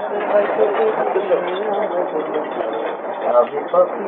আমি পাপি আমি পাপি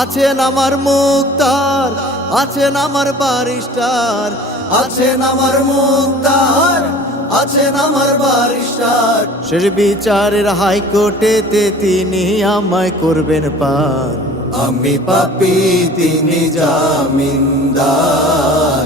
আছেন আমার মুক্তার, আছেন আমার বারিস্টার, আছেন আমার মুক্তার, আছেন আমার বারিস্টার। শেষ বিচারের হাইকোর্টেতে তিনি আমায় করবেন পার। আমি পাপী তিনি জামিনদার,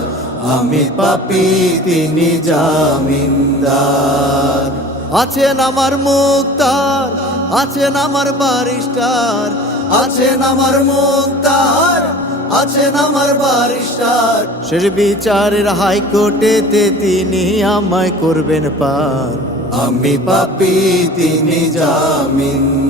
আমি পাপী তিনি জামিনদার। আছেন আমার মুক্তার, আছেন আমার বারিস্টার, আছেন আমার মুক্তার, আছেন আমার বারিস্টার। শেষ বিচারের হাইকোর্টেতে তিনি আমায় করবেন পার। আমি পাপী তিনি জামিনদার,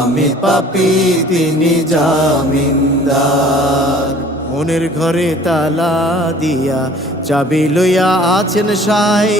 আমি পাপী তিনি জামিনদার। মনের ঘরে তালা দিয়া চাবি লইয়া আছেন সাই,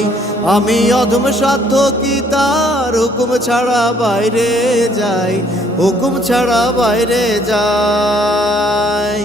আমি অধম সাধ্য কি তার হুকুম ছাড়া বাইরে যাই, হুকুম ছাড়া বাইরে যাই।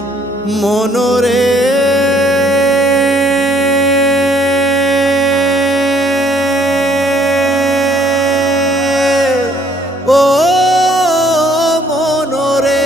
মনরে ও মনরে,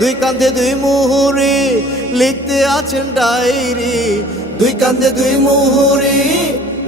দুই কান্ধে দুই মুহুরি লিখতে আছেন ডায়েরি, দুই কান্ধে দুই মুহুরি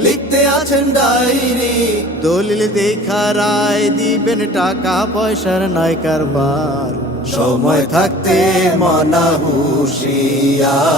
লিখতে আছেন ডায়েরি। দলিল দেখা রায় দিবেন, টাকা পয়সার নাই কারবার। সময় থাকতে মনা হুঁশিয়ার,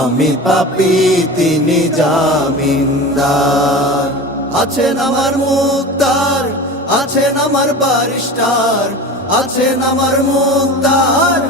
আমি পাপী তিনি জামিনদার। আছেন আমার মুক্তার, আছেন আমার বারিস্টার, আছেন আমার মুক্তার,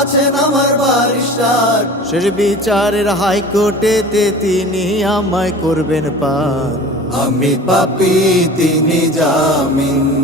আছেন আমার বারিস্টার। শেষ বিচারের হাইকোর্টেতে তিনি আমায় করবেন পার। আমি পাপী তিনি জামিনদার,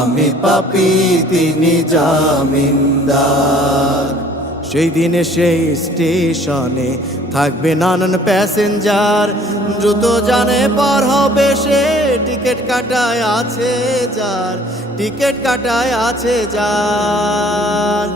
আমি পাপী তিনি জামিনদার। সেই দিনে সেই স্টেশনে থাকবে নানান প্যাসেঞ্জার, দ্রুত জানে পার হবে সে, টিকিট কাটায় আছে যার, টিকিট কাটায় আছে যার।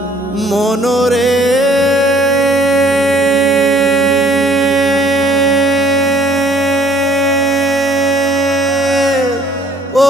মনরে ও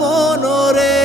মনরে,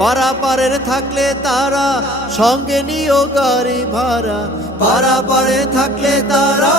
পারাপারের থাকলে তারা সঙ্গে নিও গাড়ি ভাড়া, পারাপারে থাকলে তারা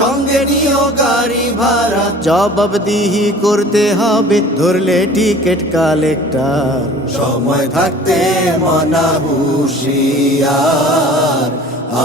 সঙ্গে নিও গাড়ি ভাড়া। জবাবদিহি করতে হবে ধরলে টিকিট কালেক্টর। সময় থাকতে মনা হুঁশিয়ার,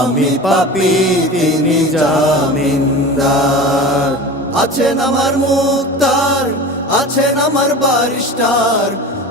আমি পাপী তিনি জামিনদার। আছেন আমার মুক্তার, আছেন আমার বারিস্টার,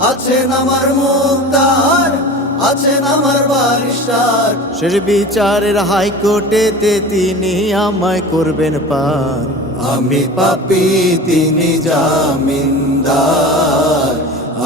আছেন আমার মুক্তার, আছেন আমার বারিস্টার। শেষ বিচারের হাইকোর্টেতে তিনি আমায় করবেন পার। আমি পাপী তিনি জামিনদার,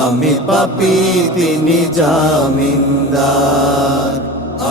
আমি পাপী তিনি জামিনদার,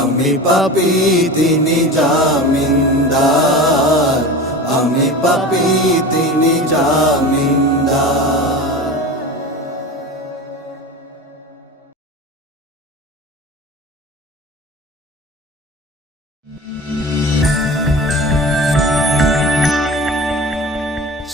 আমি পাপী তিনি জামিনদার, আমি পাপী তিনি জামিনদার।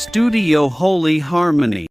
Studio Holy Harmony.